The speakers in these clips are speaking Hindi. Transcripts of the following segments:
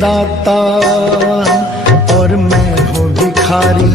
दाता और मैं हूँ भिखारी।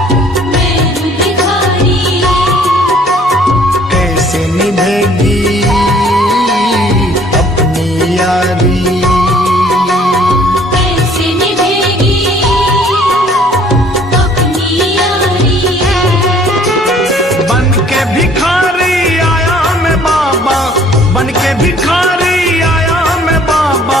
भिखारी आया मैं बाबा,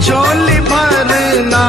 झोली भरना।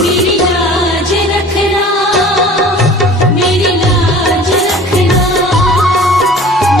मेरी लाज रखना, मेरी लाज रखना,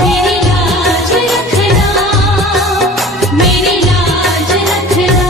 मेरी लाज रखना, मेरी लाज रखना।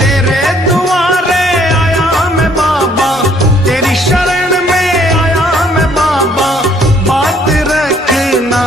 तेरे दुआरे आया मैं बाबा, तेरी शरण में आया मैं बाबा, बात रखना।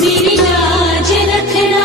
मेरी लाज रखना,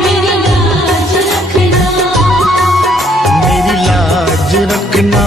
मेरी लाज रखना, मेरी लाज रखना,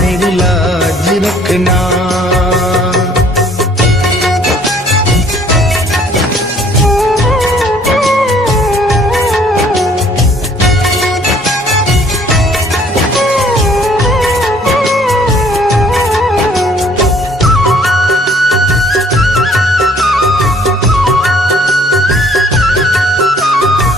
मेरी लाज रखना।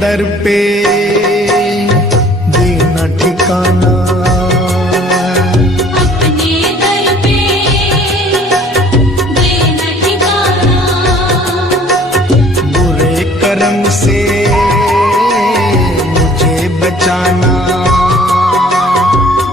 दर पे देना ठिकाना, अपने दर पे देना ठिकाना। बुरे कर्म से मुझे बचाना,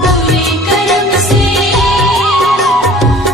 बुरे कर्म से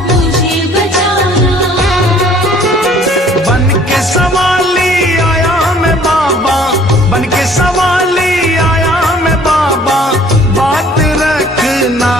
मुझे बचाना। बन के सवाली आया मैं बाबा, बन के सवाली आया मैं बाबा, बात रखना।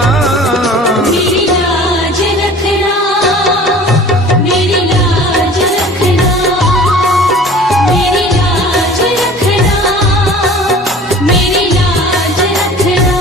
मेरी लाज रखना, मेरी लाज रखना, मेरी लाज रखना, मेरी लाज रखना।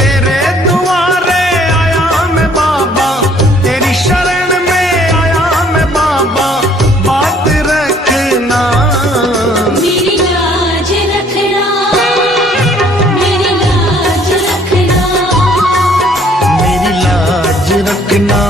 तेरे दुआरे आया मैं बाबा, तेरी शरण में आया मैं बाबा, बात रखना। मेरी लाज रखना, मेरी लाज रखना, मेरी लाज रखना,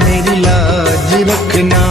मेरी लाज रखना।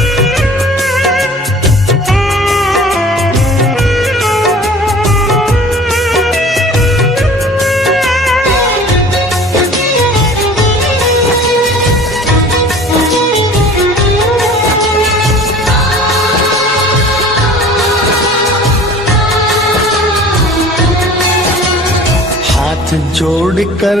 हाथ जोड़कर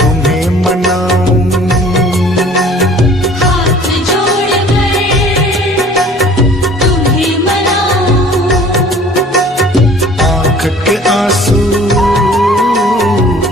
तुम्हें मनाऊं, हाथ जोड़कर तुम्हें मनाऊं। आंख के आंसू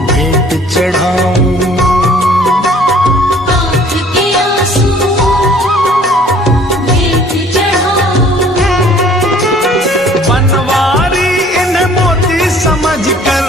भेंट चढ़ाऊं, आँख के आंसू भेंट चढ़ाऊं। बनवारी इन्हें मोती समझकर,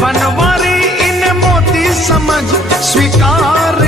बनवारी इन्हें मोती समझ स्वीकार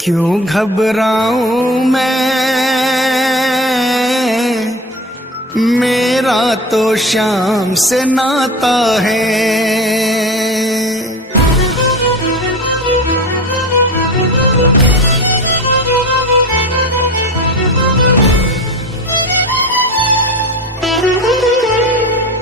क्यों घबराऊं मैं, मेरा तो शाम से नाता है।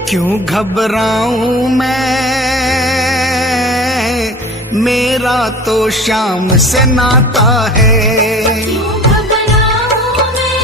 क्यों घबराऊं मैं, मेरा तो शाम से नाता है। क्यों घबराऊं मैं,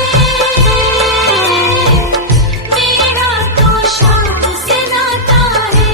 मेरा तो शाम से नाता है।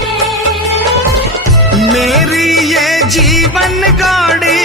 मेरी ये जीवन गाड़ी,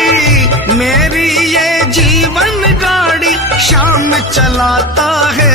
मेरी ये जीवन गाड़ी शाम चलाता है।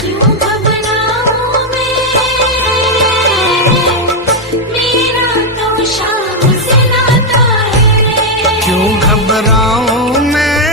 क्यों घबराऊं मैं, मेरा तो शाम से नाता है। क्यों घबराऊं मैं,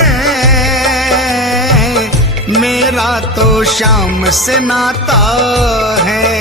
मेरा तो शाम से नाता है।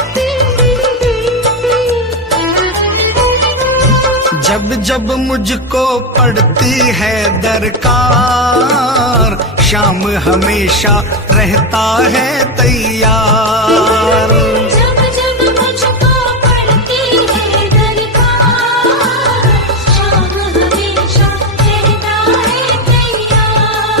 जब जब मुझको पड़ती है दरकार, शाम हमेशा रहता है तैयार। जब जब मुझको पड़ती है दरकार, शाम हमेशा रहता है तैयार।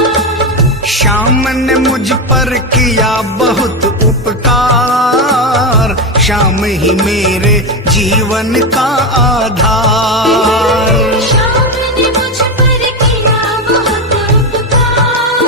शाम ने मुझ पर किया बहुत उपकार, शाम ही मेरे जीवन का आधार। शाम ने मुझ पर किया बहुत उपकार,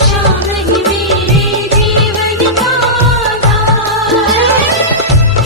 शाम ही मेरे जीवन का आधार।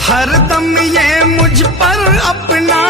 हरदम ये मुझ पर अपना,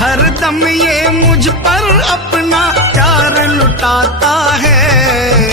हरदम ये मुझ पर अपना प्यार लुटाता है।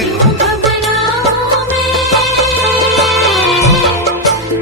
क्यों घबराऊं मैं,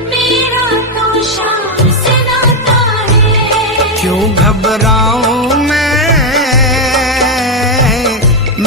मेरा तो शाम से नाता है। क्यों घबराऊं मैं,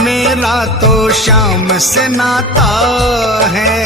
मेरा तो शाम से नाता है।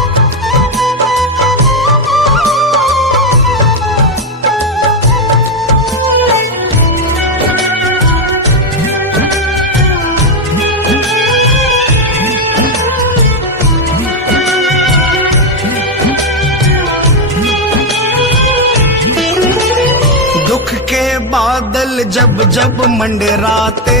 दुख के बादल जब जब मंडराते,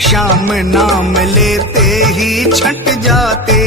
शाम नाम लेते ही छट जाते।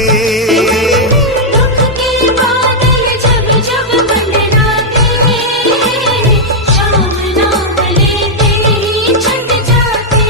दुख के बादल जब जब मंडराते, शाम नाम लेते ही छट जाते।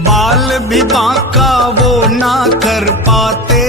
बाल भी बांका वो ना कर पाते,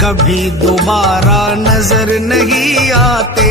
कभी दोबारा नजर नहीं आते।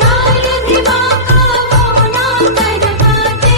बाल भी बांका वो ना कर पाते,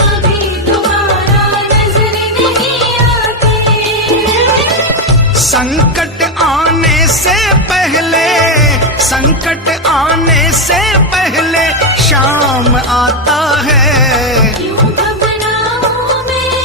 कभी दोबारा नजर नहीं आते। संकट आने से पहले, संकट आने से पहले शाम आता है। क्यों घबराऊं मैं,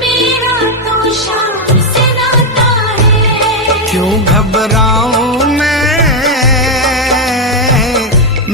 मेरा तो शाम से नाता है। क्यों घबराऊं मैं,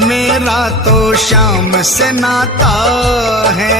मेरा तो शाम से नाता है।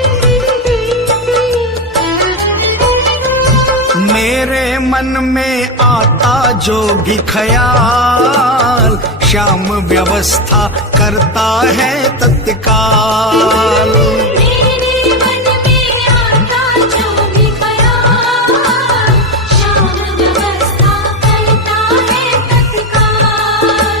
मन में आता जो भी ख्याल, श्याम व्यवस्था करता है तत्काल। मेरे मन में आता जो भी ख्याल, श्याम व्यवस्था करता है तत्काल।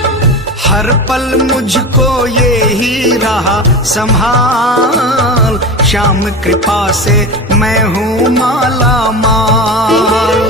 हर पल मुझको ये ही रहा संभाल, श्याम कृपा से मैं हूँ माला माल।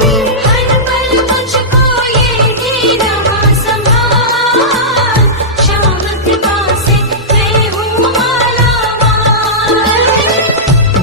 हर पल मुझको ये ही रहा संभाल, श्याम कृपा से मैं हूँ माला माल।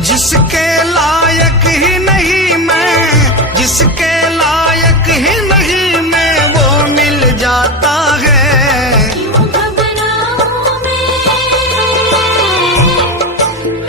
जिसके लायक ही नहीं मैं, जिसके लायक ही नहीं मैं, वो मिल जाता है। क्यों घबराऊं मैं,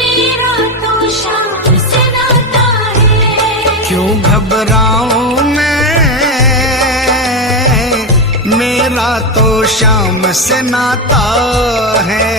मेरा तो श्याम से नाता है। क्यों घबराऊं मैं, मेरा तो श्याम से नाता है।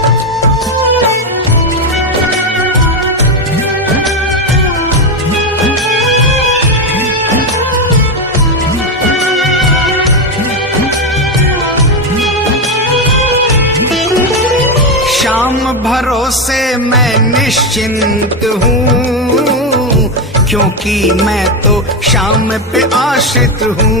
श्याम भरोसे मैं निश्चिंत हूँ, क्योंकि मैं तो श्याम पे आश्रित हूँ।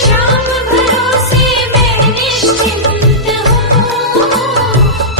श्याम भरोसे मैं निश्चिंत हूँ,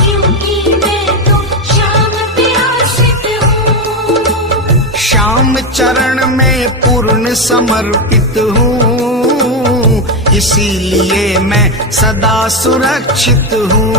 क्योंकि मैं तो श्याम पे आश्रित हूँ। श्याम चरण में पूर्ण समर्पित हूँ, इसीलिए मैं सदा सुरक्षित हूँ।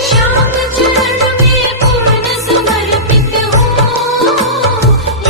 श्याम चरण में पूर्ण समर्पित हूँ,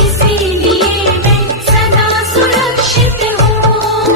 इसीलिए मैं सदा सुरक्षित हूँ।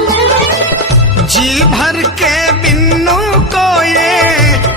जी भर के बिन्नू को ये,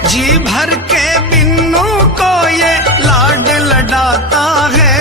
जी भर के बिन्नू को ये लाड लडाता है।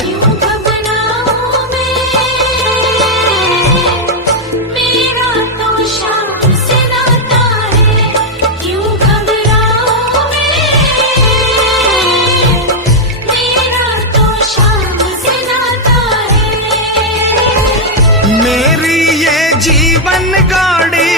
क्यों घबराऊं मैं, मेरा तो श्याम से नाता है। क्यों घबराऊं मैं, मेरा तो श्याम से नाता है। मेरी ये जीवन गाड़ी,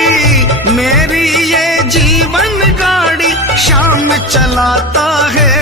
मेरी ये जीवन गाड़ी श्याम चलाता है।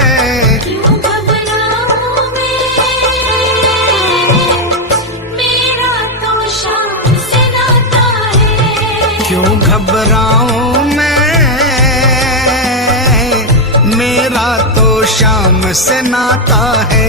क्यों घबराऊं मैं, मेरा तो श्याम से नाता है। क्यों घबराऊं मैं, मेरा तो श्याम से नाता है।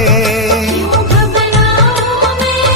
क्यों घबराऊं मैं,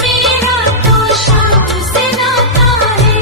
मेरा तो श्याम से नाता है।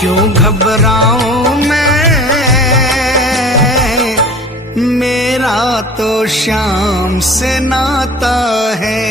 क्यों घबराऊं मैं, मेरा तो श्याम से नाता है।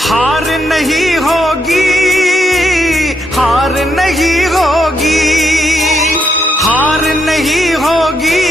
हार नहीं होगी, हार नहीं होगी, हार नहीं होगी,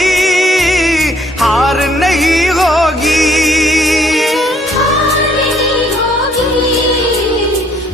हार नहीं होगी। हार नहीं होगी,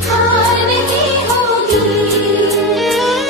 हार नहीं होगी,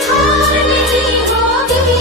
हार नहीं होगी,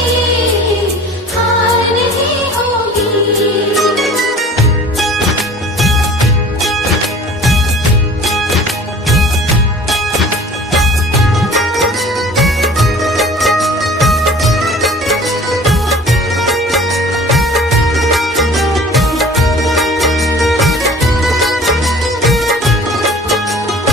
हार नहीं होगी।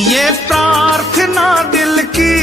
ये प्रार्थना दिल की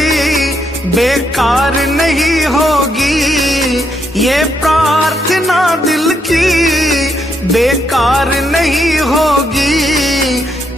बेकार नहीं होगी, ये प्रार्थना दिल की बेकार नहीं होगी।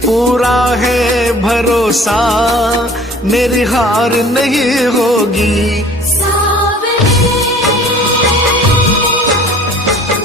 पूरा है भरोसा, मेरी हार नहीं होगी। सावरे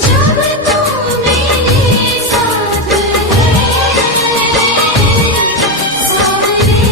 जब तू मेरे साथ है, सावरे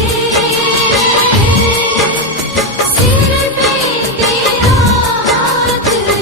सिर पे तेरा हाथ है,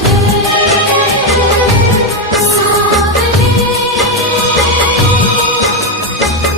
सावरे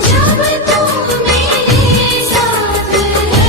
जब तू मेरे साथ है,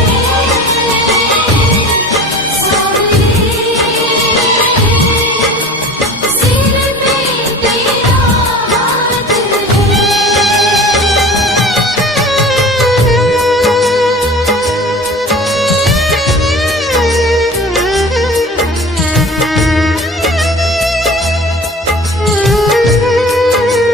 सावरे सिर पे तेरा हाथ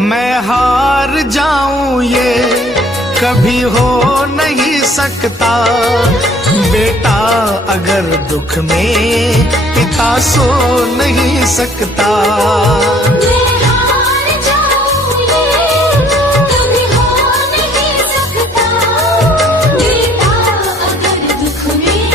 मैं हार जाऊं ये कभी हो नहीं सकता। बेटा अगर दुख में पिता सो नहीं सकता। मैं हार जाऊं ये कभी हो नहीं सकता। बेटा अगर दुख में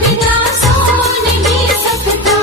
पिता सो नहीं सकता।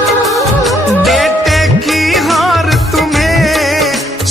बेटे की हार तुम्हें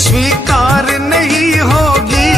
स्वीकार नहीं होगी।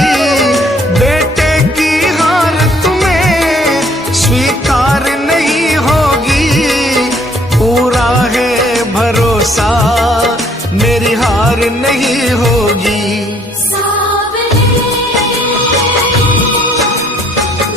बेटे की हार तुम्हें स्वीकार नहीं होगी। पूरा है भरोसा, मेरी हार नहीं होगी। सावरे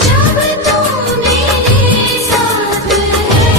जब तू मेरे साथ है,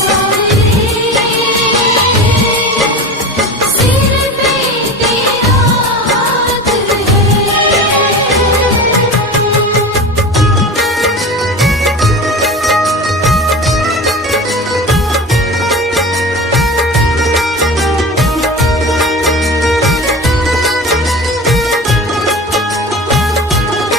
सावरे सिर पे तेरा हाथ है।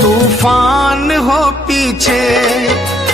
तूफान हो पीछे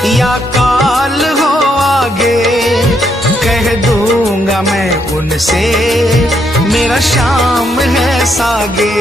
या काल हो आगे, कह दूंगा मैं उनसे मेरा शाम है सागे।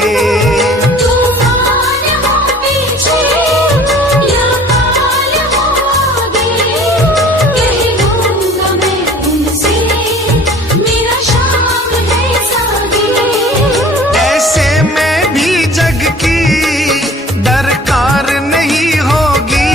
तूफान हो पीछे या काल हो आगे, कह दूंगा मैं उनसे मेरा शाम है सागे। ऐसे में भी जग की दरकार नहीं होगी।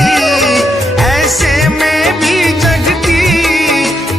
ऐसे में भी जग की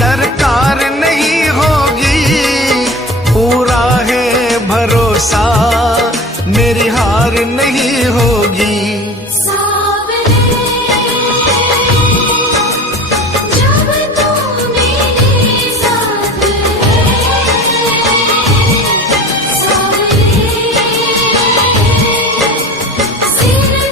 दरकार नहीं होगी। पूरा है भरोसा, मेरी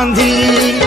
बांधी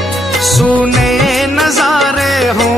सुने नजारे हो,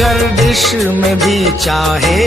गर्दिश में भी चाहे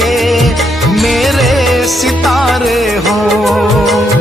मेरे सितारे हो।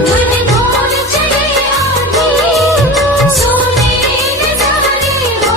धन धोर चले आंधी, सोने नजारे हो,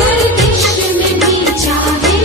गर्दिश में भी चाहे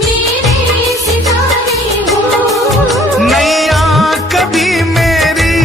मेरे सितारे हो। नैया कभी मेरी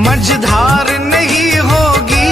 मझधार नहीं होगी,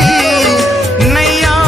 नैया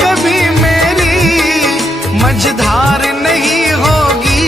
कभी मेरी मझधार नहीं होगी,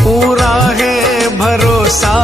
पूरा है भरोसा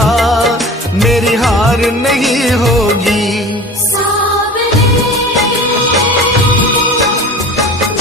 मेरी हार नहीं होगी। सावरे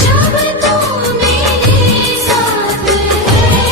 जब तू मेरे साथ है,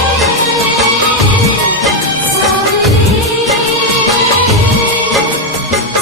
सावरे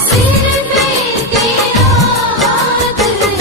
सिर पे तेरा हाथ है।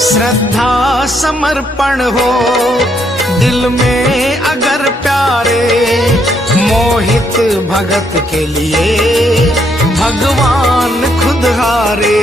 श्रद्धा समर्पण हो दिल में अगर प्यारे, मोहित भगत के लिए भगवान खुद हारे।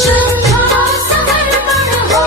श्रद्धा समर्पण हो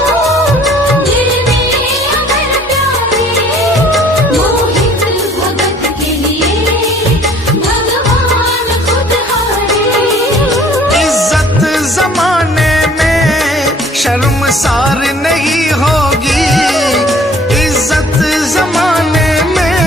दिल में अगर प्यारे, मोहित भगत के लिए भगवान खुद हारे। इज्जत जमाने में शर्मसार नहीं होगी, इज्जत जमाने में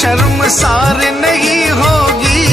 शर्मसार नहीं होगी,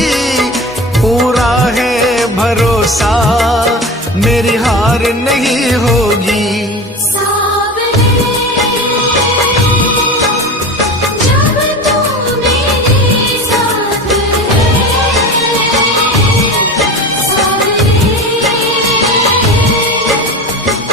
पूरा है भरोसा मेरी हार नहीं होगी। सावरे जब तू मेरे साथ है, सावरे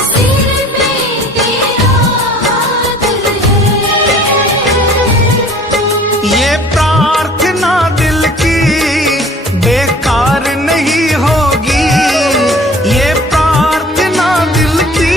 सिर पे तेरा हाथ है। ये प्रार्थना दिल की बेकार नहीं होगी, ये प्रार्थना दिल की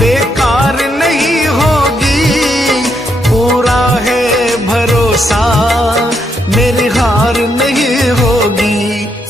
बेकार नहीं होगी, पूरा है भरोसा मेरी हार नहीं होगी।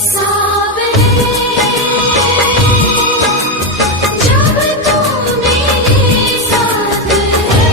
सावरे जब तू मेरे साथ है,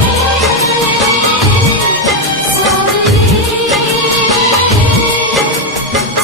सावरे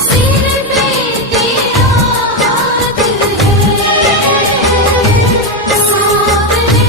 सिर पे तेरा हाथ है। सावरे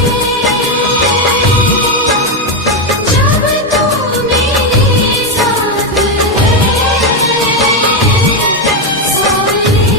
जब तू मेरे साथ है, सावरे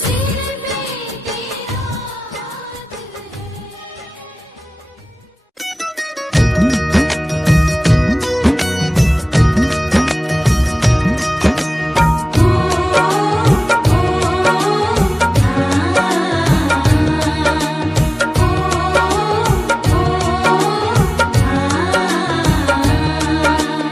सिर पे तेरा हाथ है।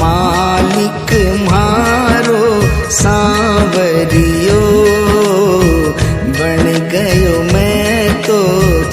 मालिक मारो सांवरियो, बन गयो मैं तो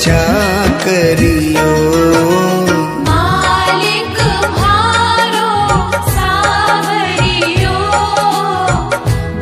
चाकरियो। मालिक भारो सावरियो,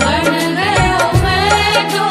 बन गयो मैं तो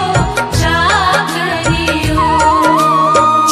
चाकरियो।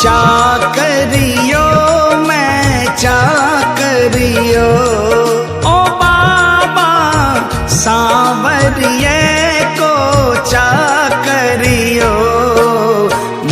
चाकरियो मैं चाकरियो, ओ बाबा सांवरिये को चाकरियो।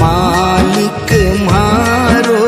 मालिक मारो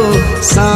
सा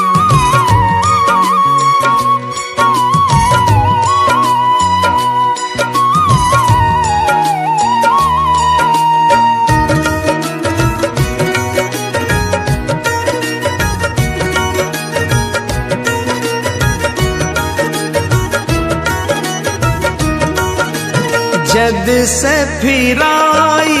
जद से फिराई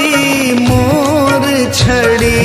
मोर छड़ी,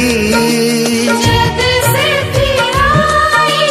जद से फिराई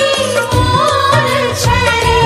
मोर छड़ी,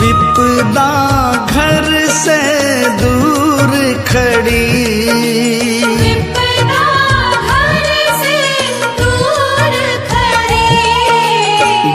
विपदा घर से दूर खड़ी, विपदा घर से दूर खड़ी,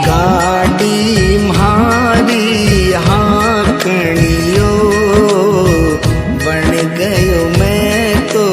गाड़ी म्हारी हाँकड़ियो, बन गयो मैं तो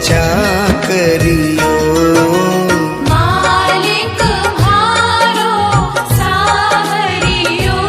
चाकरियो। मालिक म्हारो सावरियो,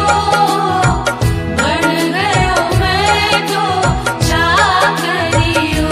बन गयो मैं तो चाकरियो।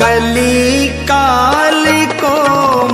कली काल को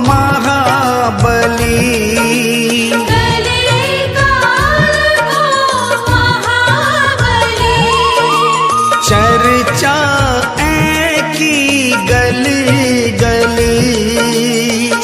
महाबली, कली काल को महाबली, चर्चा की गली गली,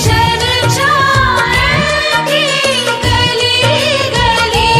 चर्चा की गली गली,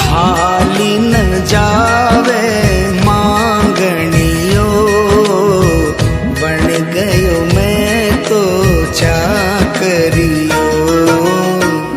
खाली न जावे मांगनियो, बन गयो मैं तो चाकरियो।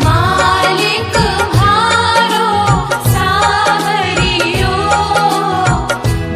मालिक म्हारो सावरियो,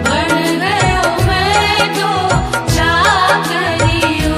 बन गयो मैं तो चाकरियो।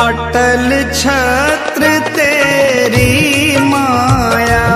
अटल छत्र तेरी माया,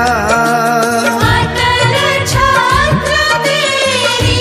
अटल छत्र तेरी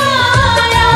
माया,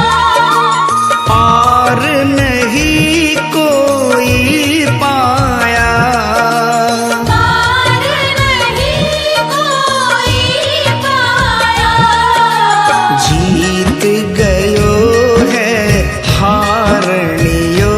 और नहीं कोई पाया, पार नहीं कोई पाया। जीत गयो है हारनियो,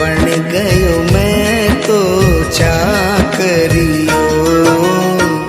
बन गयो मैं तो चाकरियो।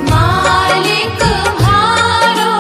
मालिक म्हारो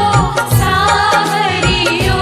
सावरियो,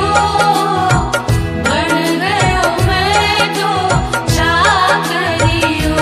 बन गयो मैं तो चाकरियो।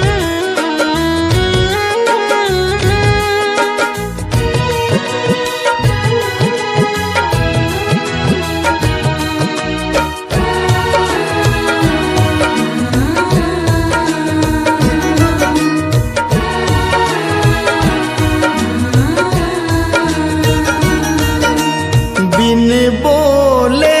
बिन बोले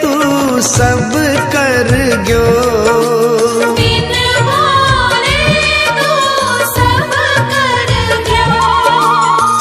तू सब कर गयो, बिन बोले तू सब कर गयो,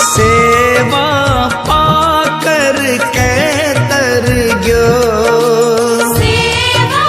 सेवा पाकर के तर गयो, सेवा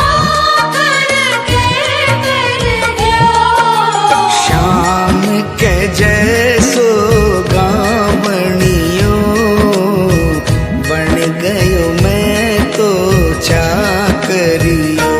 पाकर के कर गयो। श्याम के जैसो गावणियो, बन गयो मैं तो चाकरियो।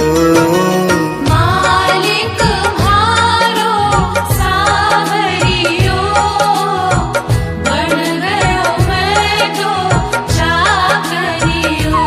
मालिक म्हारो सावरियो, बन गयो मैं तो चाकरियो।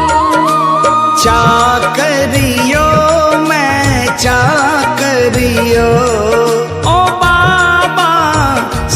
चाकरियो मैं चाकरियो, ओ बाबा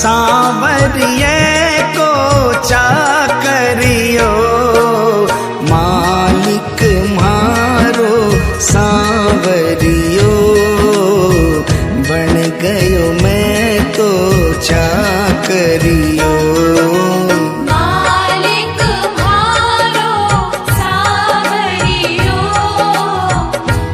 सांवरिये को चाकरियो। करियो। मालिक म्हारो सावरियो,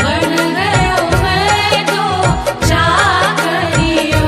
बन गयो मैं तो चाकरियो।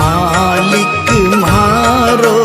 मालिक म्हारो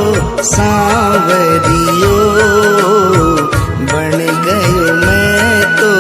सांवरियो, बन गयो मैं तो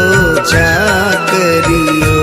चाकरियो।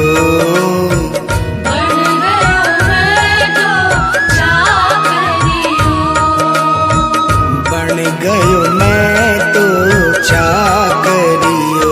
बन गयो मैं तो चाकरियो। बन गयो मैं तो चाकरियो।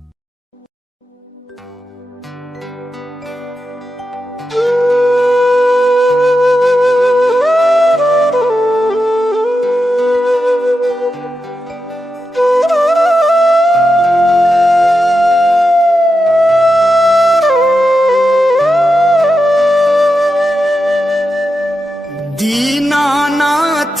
दीनानाथ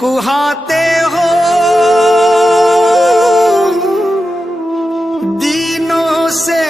कुहाते हो, दीनों से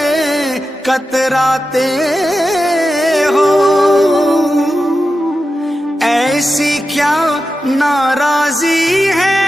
कतराते हो। ऐसी क्या नाराजी है,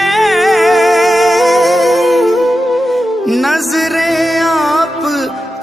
नजरें आप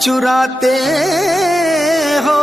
चुराते हो।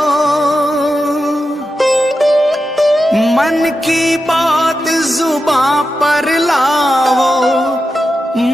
मन की बात जुबां पर लाओ,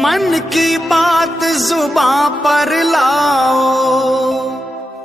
मन की बात जुबां पर लाओ।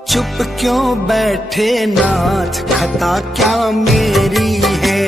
चुप क्यों बैठे नाथ, खता क्या मेरी है।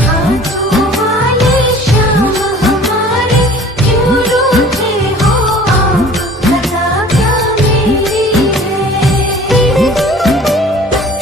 हाथों वाले श्याम हमारे, क्यों रूठे हो आप, खता क्या मेरी है।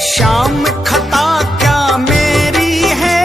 शाम खता क्या मेरी है,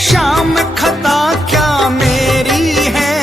शाम खता क्या मेरी है।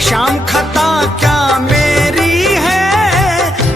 शाम खता क्या मेरी है,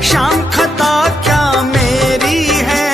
शाम खता क्या मेरी है।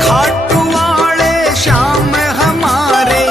खाटू वाले श्याम हमारे,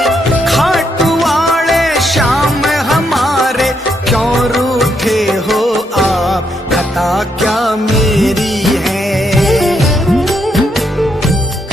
खाटू वाले श्याम हमारे, क्यों रूठे हो आप, खता क्या मेरी है।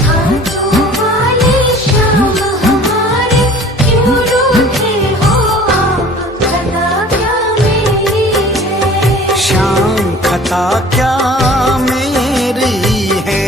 हाथों वाले श्याम हमारे, क्यों रूठे हो आप, खता क्या मेरी है। शाम खता क्या मेरी है।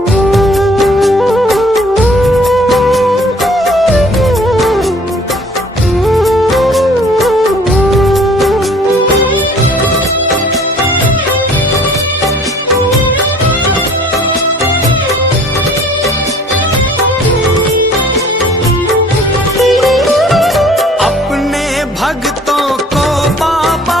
अपने भक्तों को बाबा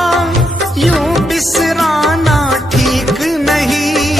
यूं बिसराना ठीक नहीं।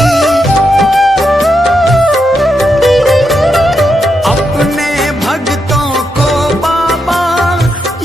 अपने भक्तों को बाबा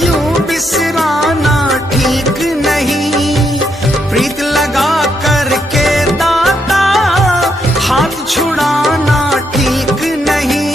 यूं बिसराना ठीक नहीं। प्रीत लगा करके दाता हाथ छुड़ाना ठीक नहीं।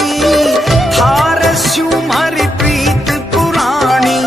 थार स्यूं हरि प्रीत पुरानी,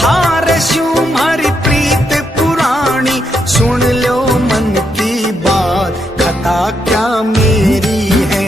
थार स्यूं हरि प्रीत पुरानी। सुन लो मन की बात, खता क्या मेरी है।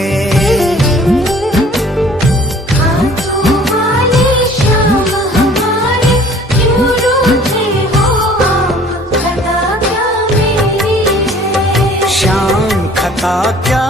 हाथों वाले श्याम हमारे, क्यों रूठे हो आप, खता क्या मेरी है। शाम खता क्या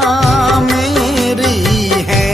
मेरी है।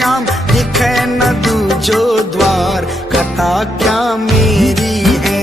श्याम दिखे न दूजो द्वार, कथा क्या मेरी है।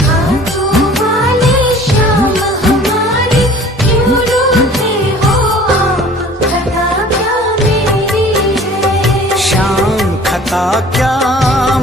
खाटू वाले श्याम हमारे क्यों रूठे हो आप, कथा क्या मेरी है। श्याम कथा क्या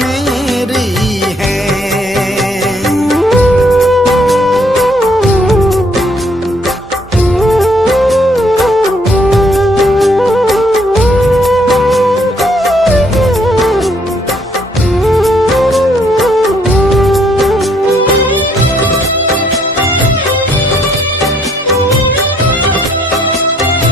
मेरी है।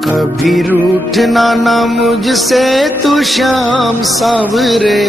कभी रूठना ना मुझसे तू श्याम सावरे,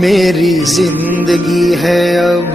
मेरी जिंदगी है अब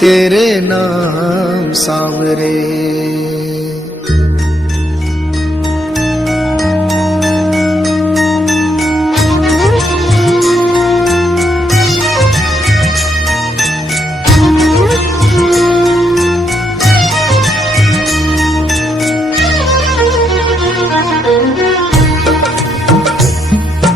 तेरे नाम सावरे।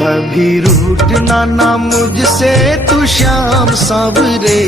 कभी रूठना ना मुझसे तू श्याम सावरे,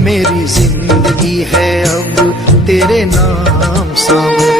मेरी जिंदगी है अब तेरे नाम सावरे।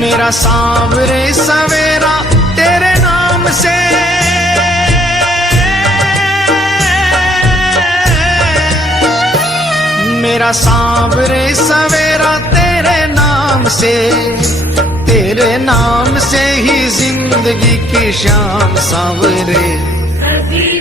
मेरा सांवरे सवेरा तेरे नाम से, मेरा सांवरे सवेरा तेरे नाम से, तेरे नाम से ही जिंदगी की शाम सांवरे। कभी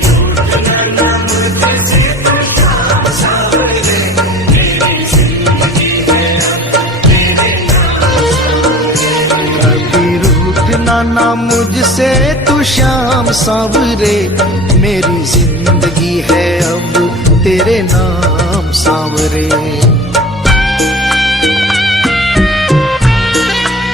रूठना ना मुझसे तू श्याम सांवरे, मेरी जिंदगी है अब तेरे नाम सांवरे।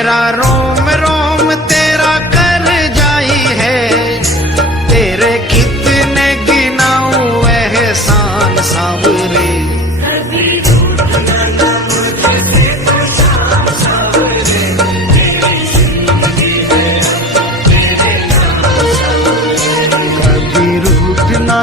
मेरा रोम रोम तेरा कर जाई है, तेरे कितने गिनाऊं एहसान सांवरे।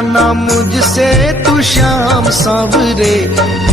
ना मुझसे तू श्याम सांवरे,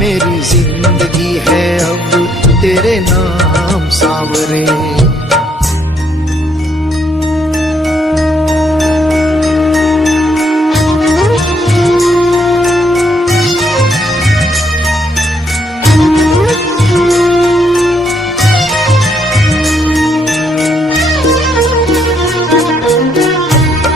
मेरी जिंदगी है अब तेरे नाम सांवरे।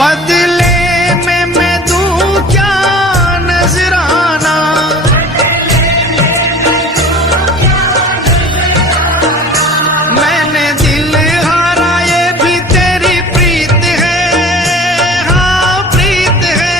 बदले में मैं दूं क्या नजराना, मैंने दिल हारा ये भी तेरी प्रीत है, हाँ प्रीत है।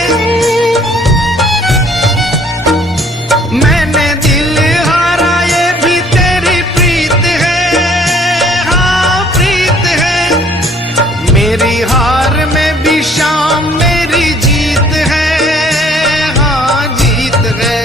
मैंने दिल हारा ये भी तेरी प्रीत है, हाँ प्रीत है। मेरी हार में भी शाम मेरी जीत है, हाँ जीत है।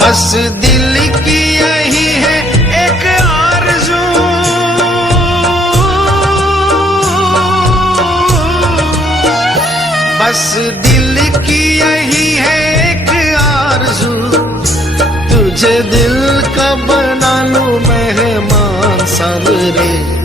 बस दिल की यही है एक आरज़ू, बस दिल की यही है एक आरज़ू, तुझे दिल का बना लूं मेहमान सांवरे।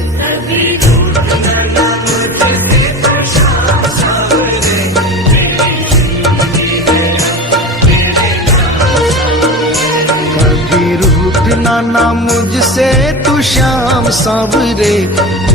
ना मुझसे तू श्याम सांवरे,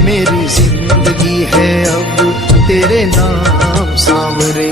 मेरी जिंदगी है अब तेरे नाम सांवरे।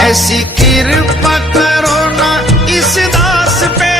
ऐसी कृपा करो ना इस दास पे,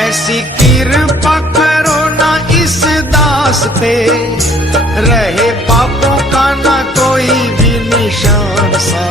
ऐसी कृपा करो ना इस दास पे, रहे पापों का ना कोई भी निशान सा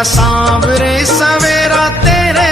मेरा सांवरे सवेरा तेरे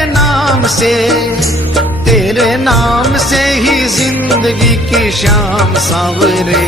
नाम से ही जिंदगी की शाम सांवरे।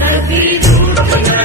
कभी रूठना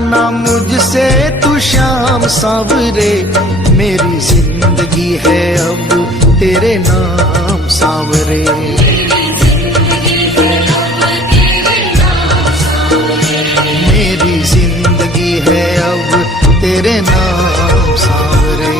ना मुझसे तू श्याम सांवरे, मेरी जिंदगी है अब तेरे नाम सांवरे। मेरी जिंदगी है अब तेरे नाम सांवरे।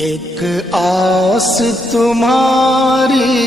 एक आस तुम्हारी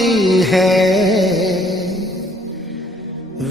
है,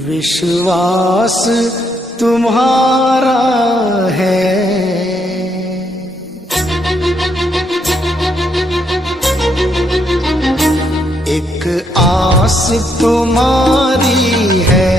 विश्वास तुम्हारा है। एक आस तुम्हारी है,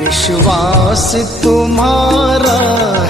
विश्वास तुम्हारा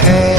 है।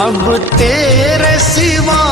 अब तेरे सिवा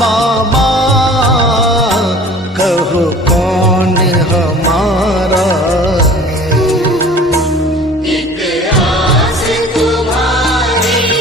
बाबा कहो कौन हमारा है। एक आस तुम्हारी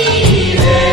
है,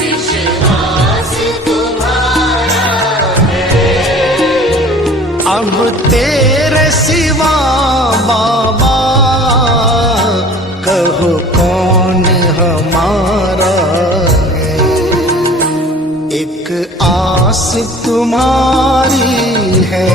विश्वास तुम्हारा है। अब तेरे सिवा बाबा कहो कौन हमारा है। एक आस तुम्हारी है।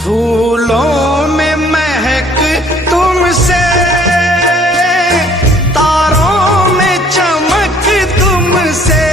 फूलों में महक तुमसे, तारों में चमक तुमसे।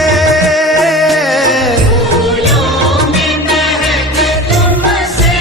फूलों में महक तुमसे,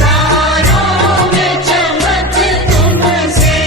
तारों में चमक तुमसे।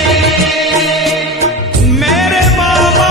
मेरे बाबा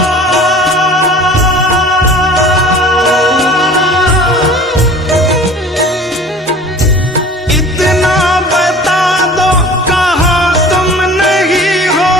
इतना बता दो कहाँ तुम नहीं हो,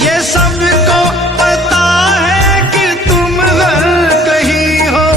ये सबको पता है कि तुम हर कहीं हो।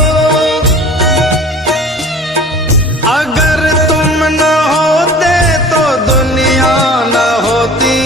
अगर तुम न होते तो दुनिया न होती,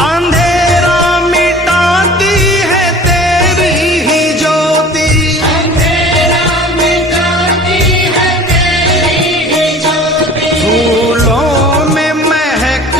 अंधेरा मिटाती है तेरी ही ज्योति। अंधेरा मिटाती है तेरी ही ज्योति। फूलों में महक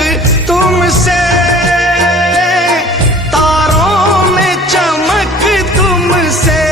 तुमसे, तारों में चमक तुमसे।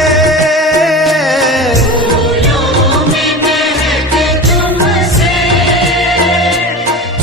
फूलों में महक तुमसे,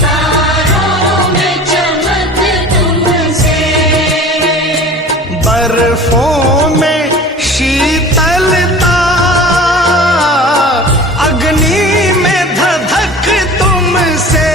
तारों में चमक तुमसे। बर्फों में शीतलता, अग्नि में धधक तुमसे।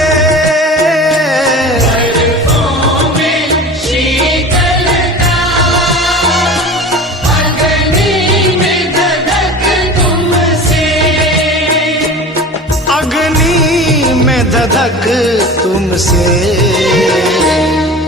बर्फों में शीतलता, अग्नि में धधक तुमसे। अग्नि में धधक तुमसे।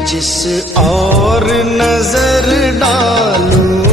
जिस और नजर डालूं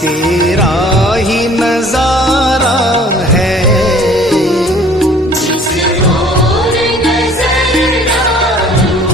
तेरा ही नजारा है। जिस ओर नजर डालूं,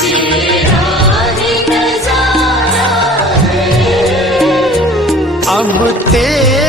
तेरा ही नजारा है। अब तेरे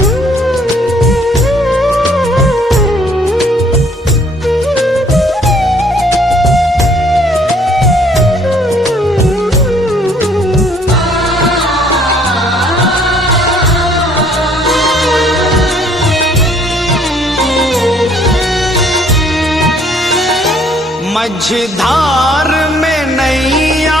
मझधार में नैया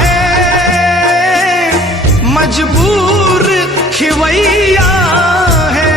है, मजबूर खिवैया है।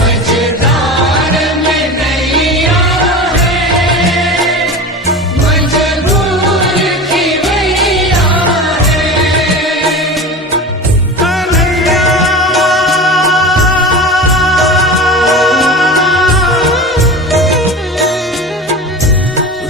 मझधार में नैया है, मजबूर खिवैया है। कन्हैया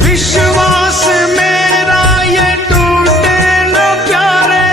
विश्वास मेरा ये टूटे न प्यारे,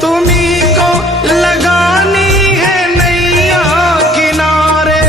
तुम्ही को लगानी है नैया किनारे।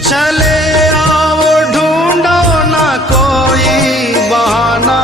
चले आओ ढूंढो ना कोई बहाना,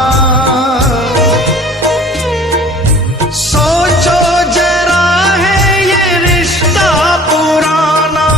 सोचो जरा है ये रिश्ता पुराना।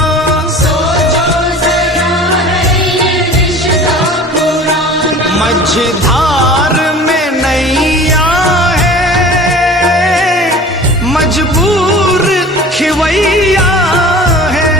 सोचो जरा है ये रिश्ता पुराना। मझधार में नैया है, मजबूर खिवैया है।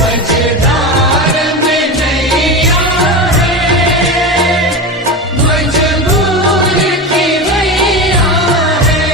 मझधार में नैया है, मजबूर खिवैया है।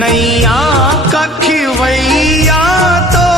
नैया का खिवैया तो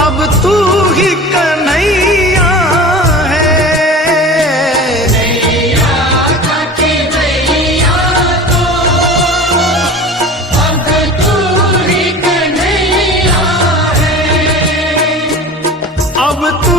अब तू ही कन्हैया है। नैया का खिवैया तो अब तू ही कन्हैया है। अब तू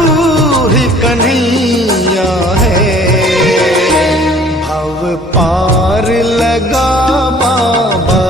ही कन्हैया है। भव पार लगा बाबा,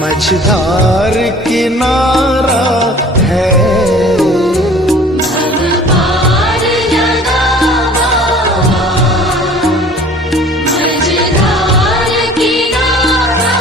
मझधार किनारा है। पार लगा बाबा, मझधार किनारा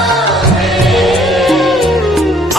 है।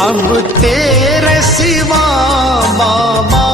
अब तेरे सिवा बाबा,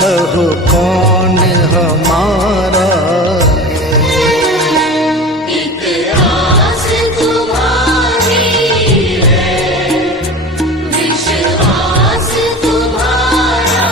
कहो कौन हमारा है। एक आस तुम्हारी है, विश्वास तुम्हारा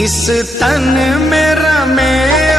इस तन में रमे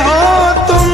हो तुम,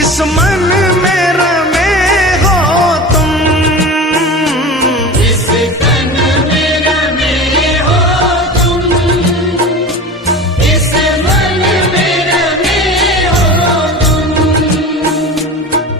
इस मन में रमे हो तुम। इस तन में रमे हो तुम, इस मन में रमे हो तुम।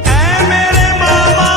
ऐ मेरे बाबा,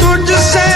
तुझसे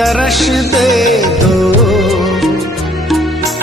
दर्श दे दो,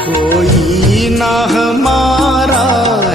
कोई ना हमारा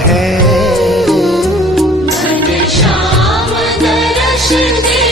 है। घनश्याम दर्श दे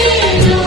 दो,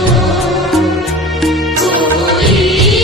कोई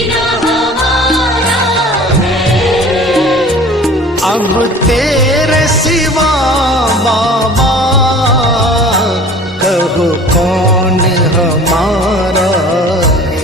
न हमारा है। अब तेरे सिवा बाबा कहो कौन हमारा है।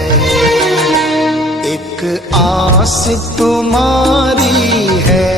एक आस तुम्हारी है,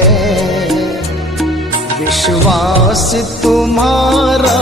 विश्वास तुम्हारा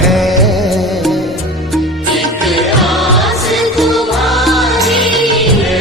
है। एक आस तुम्हारी है,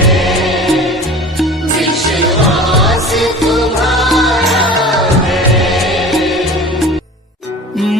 विश्वास तुम्हारा है।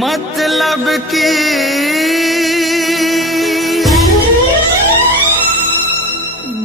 मतलब की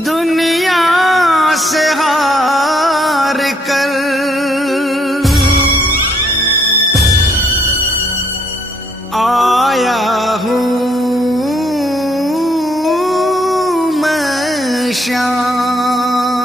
दुनिया से हार कर आया हूँ मैं श्याम।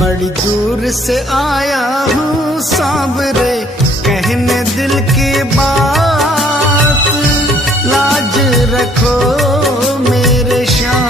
बड़ी दूर से आया हूँ सांवरे, कहने दिल की बात। लाज रखो मेरे श्याम।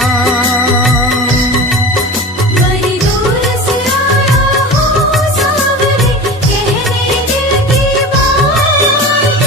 बड़ी दूर से आया हूँ सांवरे, कहने दिल की बात।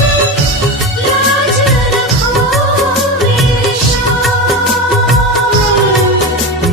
लाज रखो मेरे श्याम।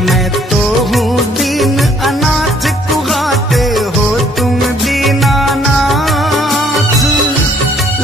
मैं तो हूँ दीन अनाथ, कुगाते हो तुम दीनानाथ।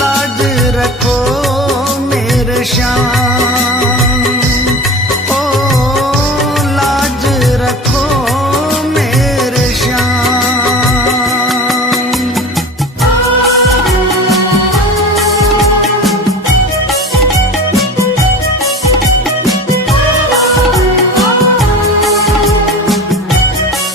लाज रखो मेरे श्याम, ओ लाज रखो मेरे श्याम।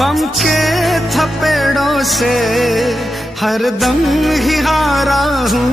गम के थपेड़ों से हरदम ही हारा हूँ।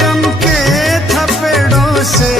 गम के थपेड़ों से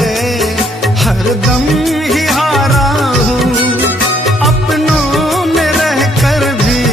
हरदम ही हारा हूँ। अपनों में रहकर भी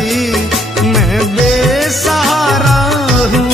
मैं बेसहारा हूँ।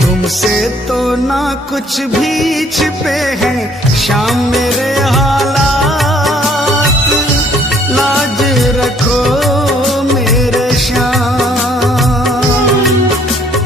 तुमसे तो ना कुछ भी छिपे हैं शाम मेरे हालात। लाज रखो मेरे श्याम।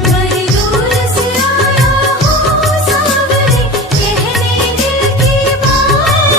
बड़ी दूर से आया हूँ सांवरे, कहने दिल की बात।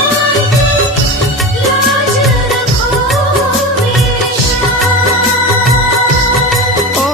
लाज रखो मेरे श्याम। ओ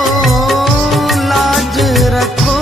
लाज रखो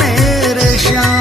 मेरे श्याम।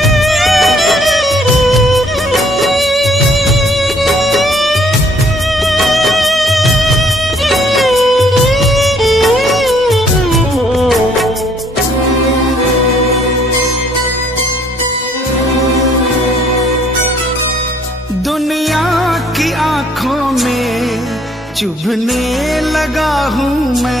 चुभने लगा हूँ मैं।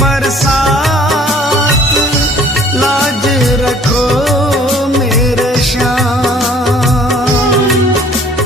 बरसात, लाज रखो मेरे श्याम।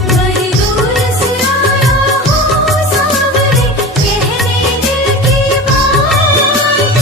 बड़ी दूर से आया हूँ सांवरे, कहने दिल की बात,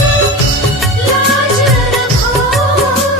लाज रखो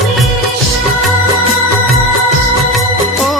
मेरे श्याम। ओ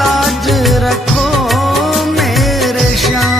लाज रखो मेरे श्याम।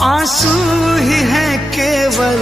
आंसू ही है केवल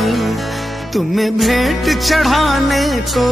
तुम्हें भेंट चढ़ाने को,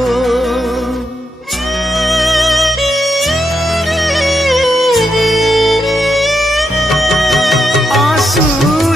आंसू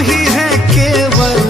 ही है केवल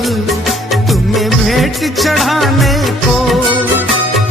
तुम्हें भेंट चढ़ाने को।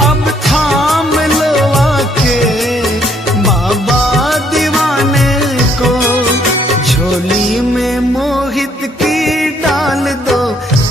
अब थाम लो आके बाबा दीवाने को, झोली में मोहित की डाल दो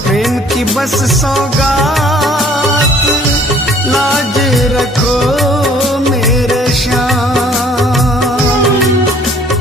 प्रेम की बस सौगात, लाज रखो मेरे श्याम।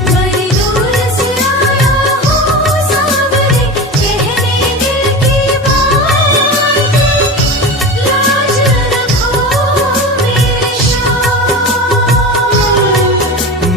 बड़ी दूर से आया हूँ सांवरे, कहने दिल की बात, लाज रखो मेरे श्याम।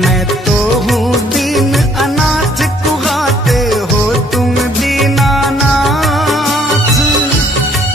मैं तो हूँ दीन अनाथ, कुहाते हो तुम दीनानाथ,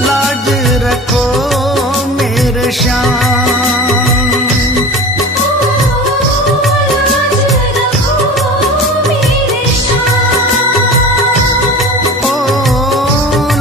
लाज रखो मेरे श्याम।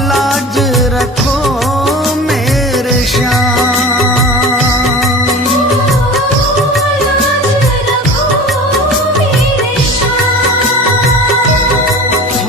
लाज रखो मेरे श्याम।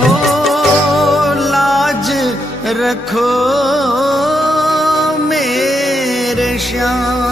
ओ लाज रखो मेरे श्याम।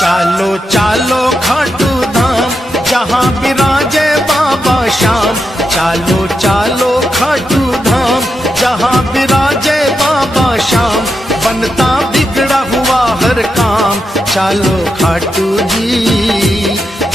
चालो चालो खाटू धाम, जहाँ विराजे बाबा श्याम। चालो चालो खाटू धाम, जहाँ विराजे बाबा श्याम। बनता बिगड़ा हुआ हर काम, चालो खाटू जी,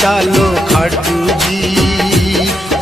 चालो खाटू जी,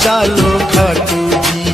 चालो खाटू जी।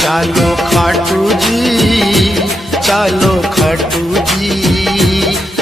चालो खाटू जी, चालो खाटू जी,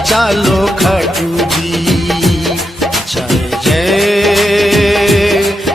चालो खाटू जी। जय जय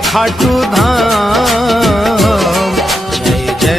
खाटू धाम, जय जय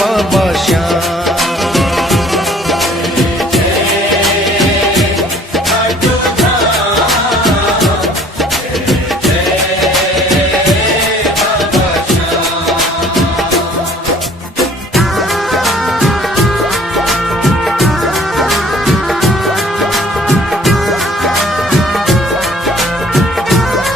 बाबा श्याम।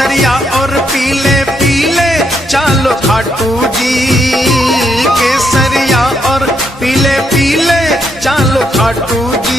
केसरिया और पीले पीले चालो खाटू जी, केसरिया और पीले पीले चालो खाटू जी।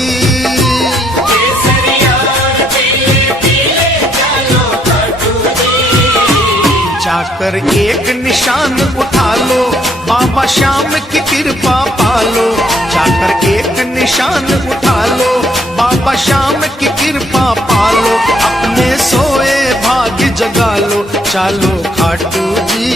जाकर एक निशान उठा लो, बाबा श्याम की कृपा पालो। जाकर एक निशान उठा लो, बाबा श्याम की कृपा पालो। अपने सोए भाग्य जगा लो, चालो खाटू जी,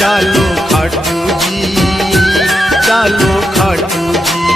चालो खाटू जी, चालो खाटू जी।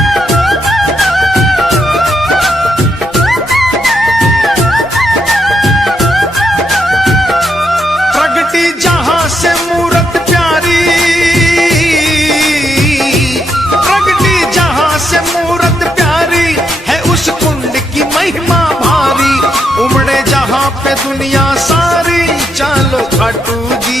दुनिया सारी चालो खाटू जी,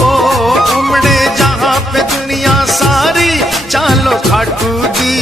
ओ उमड़े जहां पे दुनिया सारी चालो खाटू जी।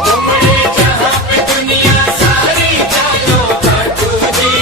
उमड़े जहां पे दुनिया सारी चालो खाटू जी।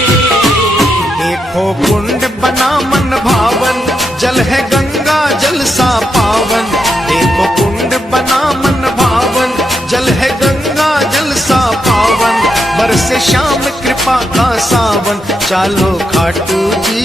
देखो कुंड बना मन भावन, जल है गंगा जल सा पावन। देखो कुंड बना मन भावन, जल है गंगा जल सा पावन। बरसे श्याम कृपा का सावन, चालो खाटू जी,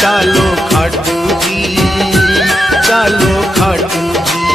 चालो खाटू जी, चालो खाटू जी।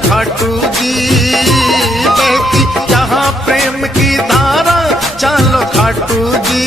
खाटू जी बहती जहां प्रेम की धारा, चालो खाटू जी।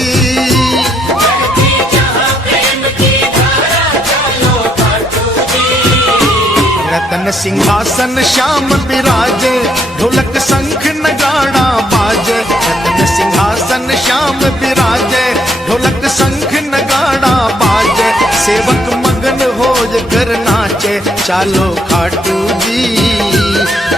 रतन सिंहासन श्याम विराजे, ढोलक शंख नगाड़ा बाजे। रतन सिंहासन श्याम विराजे, ढोलक शंख नगाड़ा बाजे। सेवक मगन हो कर नाचे, चालो खाटू जी,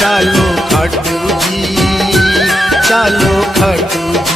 चालो खाटू जी, चालो खाटू जी।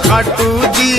खाटू जी